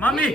Mummy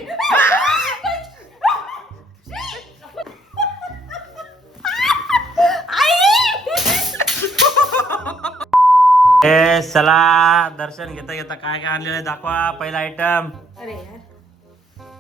ए चला दर्शन घेता घेता काय काय आणलेलं आहे दाखवा. पहिला आयटम. अरे यार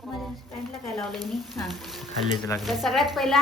माझ्या पॅन्टला काय लावलंय मी. खाल्लीच तर लागले. सगळ्यात पहिला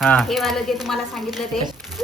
हा हे वालं जे तुम्हाला सांगितलं ते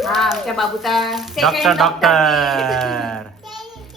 हा आमच्या बाबूचा डॉक्टर डॉक्टर.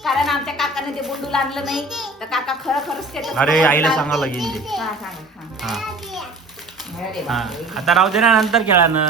कारण आमच्या काकाने ते बुंडूला आणलं नाही तर काका खरं खरंच स्टेटस. अरे आईला सांगावं लागेल ते. हा सांगा. हा अरे हा बापरे. आता राहू दे ना नंतर खेळा ना.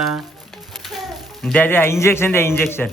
द्या द्या इंजेक्शन द्या इंजेक्शन.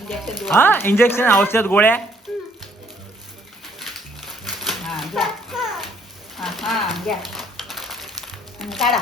इंजेक्शन देऊ. हा इंजेक्शन औषध गोळ्या. हा घ्या. हा घ्या. काढा.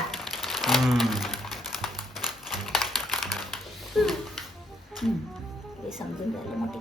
हे समजून झालं मोठी.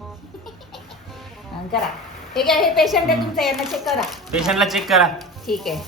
करा. हे काय हे पेशंट आहे तुमचं यांना चेक करा. पेशंटला चेक करा. ठीक आहे.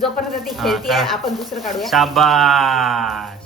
जोपर्यंत ती खेळतीये हा. आपण दुसरं काढूया. शाबाश.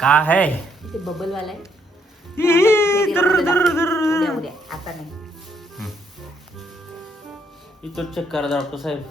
का है ते बबल वाला आहे. उद्या आता नाही. इथं चेक करा डॉक्टर साहेब.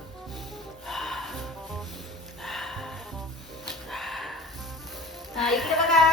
हा इकडे बघा.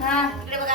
हा इकडे बघा.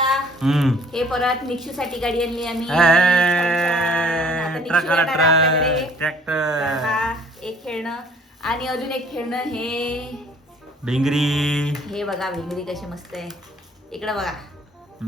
हे परत निक्षू साठी गाडी आणली आम्ही. आता निक्षू येणार आहे आपल्याकडे. ट्रॅक्टर. हा एक खेळणं आणि अजून एक खेळणं हे भिंगरी. हे बघा भिंगरी कशी मस्त आहे. इकडे बघा.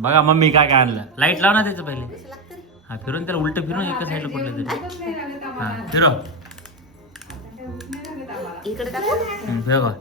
बघा मम्मी काय काय आणलं. लाईट लाव ना त्याचं पहिले. कसं लागतं रे? हा फिरून त्याला उलट फिरून एका साईडला पडलं तरी. हा फिरव. इकडे टाकू. बघा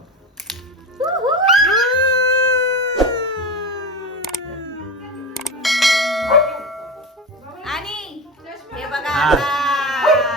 आणि हे बघा हा.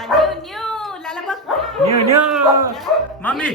न्यू न्यू लाला बघ. New new mummy.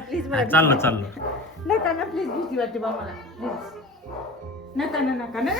प्लीज चाललं चाललं. नका ना प्लीज भीती वाटते बा मला. प्लीज नका ना नका ना.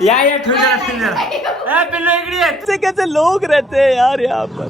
या इकडे या ठेवून पिल्लू इकडे ये. कैसे कैसे लोग रहते हैं यार यहाँ पर.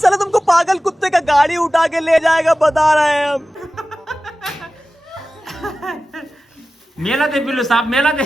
चलो तुमको पागल कुत्ते का गाड़ी उठा के ले जाएगा बता रहे हैं हम. मेला ते पिल्लू साप मेला ते.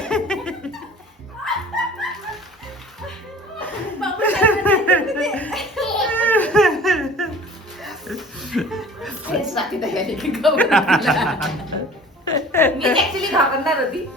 मी ऍक्च्युली घाबरणार होती.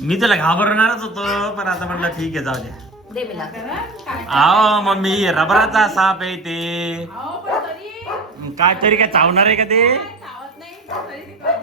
मी तुला घाबरणारच होतो पण आता म्हटलं ठीक आहे जाऊ द्या. दे मला. आओ मम्मी रबराचा साप आहे ते. काय तरी काय चावणार आहे का ते.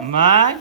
मग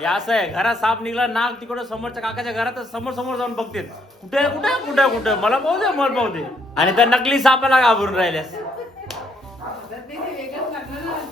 हे असं आहे घरात साप निघाला नाक तिकडं समोरच्या काकाच्या घरात समोर समोर जाऊन बघते कुठे कुठे कुठे कुठे मला पाहू दे मला पाहू दे. आणि त्या नकली सापाला घाबरून राहिल्यास.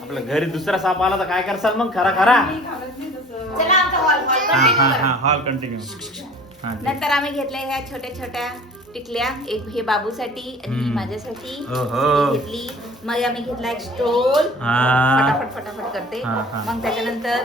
आपल्या घरी दुसरा साप आला तर काय करसाल मग खरा खरा. चला आमचा हॉल हॉल कंटिन्यू. नंतर आम्ही घेतल्या ह्या छोट्या छोट्या टिकल्या. एक हे बाबूसाठी आणि ही माझ्यासाठी ही घेतली. मग आम्ही घेतला एक स्टोल. फटाफट फटाफट करते. मग त्याच्यानंतर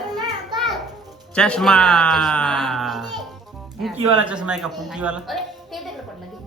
चष्मा. पुकीवाला चष्मा आहे का पुकीवाला. अरे ते तिकडे पडलं घे.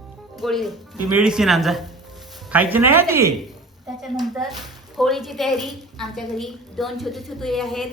गोळी दे. ती मेडिसिन आणजा खायची नाही ती. त्याच्यानंतर होळीची तयारी. आमच्या घरी दोन छोटे छोटे आहेत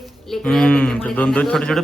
दोन छोटे छोटे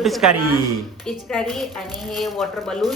पिचकारी आणि हे वॉटर बलून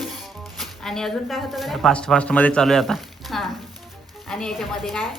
आणि अजून काय होतं फास्ट फास्ट मध्ये चालू आहे आता. हा आणि याच्यामध्ये काय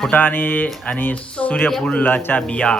फुटाणे आणि सूर्यफुलाच्या बिया.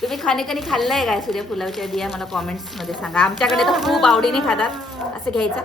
तुम्ही खाणे खाल्लंय काय सूर्यफुलाच्या बिया मला कॉमेंट्स मध्ये सांगा. आमच्याकडे तर खूप आवडीने खातात. असं घ्यायचं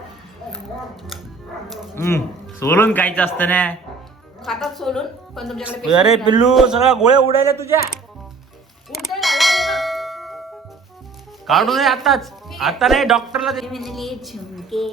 सोलून खायचं असतं ना. खातात सोलून पण तुमच्याकडे अरे पिल्लू सगळ्या गोळ्या उडायला तुझ्या. काढू दे आताच. आता नाही डॉक्टरला झुमके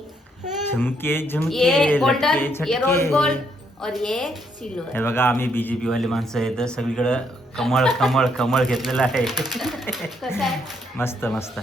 झुमके झुमके ये लटके गोल्डन, ये रोज छटके. गोल्ड और ये सिल्वर. हे बघा आम्ही बीजेपी वाले माणसं आहेत सगळीकडं कमळ कमळ कमळ घेतलेलं आहे. कसं आहे मस्त मस्त.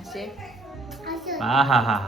असे हा हा हा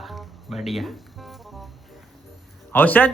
बढिया. औषध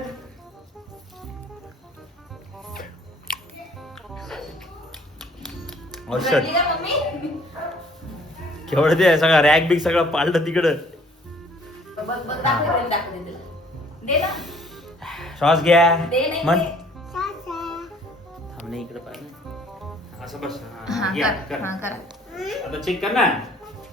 औषध रडली का मम्मी? केवढं ते सगळं रॅग बिग सगळं पाळलं तिकडं. बघ बघ दाखवते तुला. दे ना. श्वास घ्या दे नाही मन दे. थांब नाही इकडे पाहिजे असं बस. हा, हा घ्या, कर कर. हा करा. आता चेक कर ना.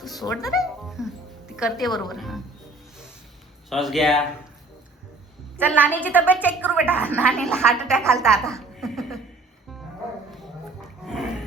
तू सोड ना रे. हा, ती करते बरोबर. हा. श्वास घ्या. चल नानीची तब्येत चेक करू बेटा. नानीला हार्ट अटॅक आलता आता.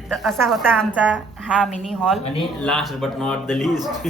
तर असा होता आमचा हा मिनी हॉल. आणि last but not the least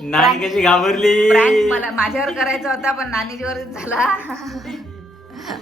नानी कशी घाबरली. प्रँक मला माझ्यावर करायचा होता पण नानीजीवर झाला.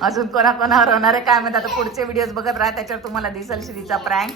अजून कोणाकोणावर होणार आहे काय माहिती. आता पुढचे व्हिडिओज बघत राहा त्याच्यावर तुम्हाला दिसेल श्रीचा प्रँक.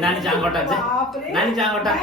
नानीच्या अंगावर टाक जाय. नानीच्या अंगावर टाक.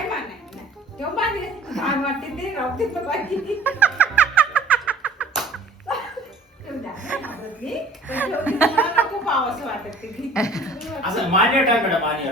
असं मान्य टाक बेटा मान्य.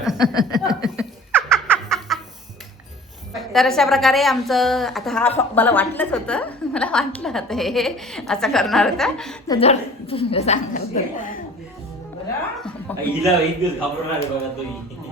तर अशा प्रकारे आमचं आता हा मला वाटलंच होतं. मला वाटलं होतं हे असं करणार होतं. तर जर सांग हिला एक दिवस घाबरणार आहे बघा तो.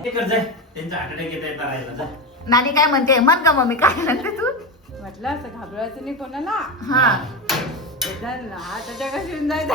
हे कर जाय. त्यांचा हार्ट अटॅक येता येता राहिला जा. नानी काय म्हणते म्हण का मम्मी काय म्हणते तू. म्हटलं असं घाबरायचं नाही कोणाला. हा हाताच्या कशी जायचं.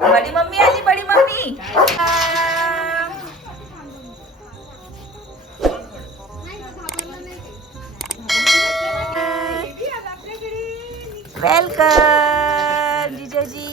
बडी मम्मी आली बडी मम्मी. वेलकम जिजाजी.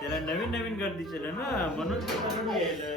त्याला नवीन नवीन घर दिसलं ना म्हणून त्याला रडू यायलं.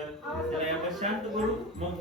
त्याला आपण शांत करू मग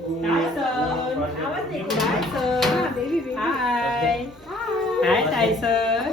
हाय टायसन.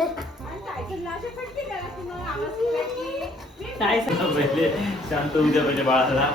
पहिले शांत होऊ द्या म्हणजे बाळाला.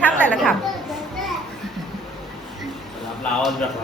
थांब त्याला थांब. आपला आवाज कसा.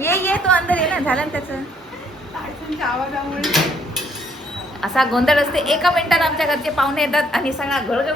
ये तू अंदर ये ना. झालं ना त्याचं. टायसनच्या आवाजामुळे असा गोंधळ असते. एका मिनिटात आमच्या घरचे पाहुणे येतात आणि सगळा घळ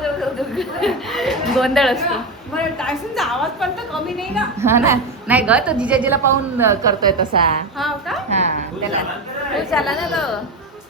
गोंधळ असतो. मग टायसनचा आवाज पण तर कमी नाही ना. हा ना. नाही ग तो जिजाजीला पाहून करतोय तसा. हा का. हा त्याला खुश झाला ना तो.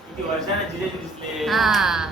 किती वर्षाने जिजाजी दिसले. हा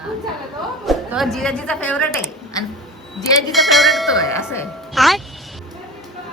खूप झालं तो. तो जिजाजीचा फेवरेट आहे आणि जिजाजीचा फेवरेट तो आहे. असं आहे.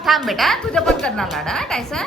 थांब बेटा तुझं पण करणार लाडा टायसन.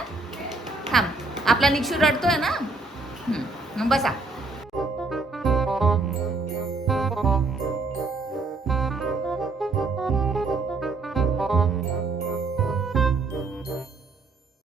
थांब आपला निक्षू रडतोय ना. मग बसा.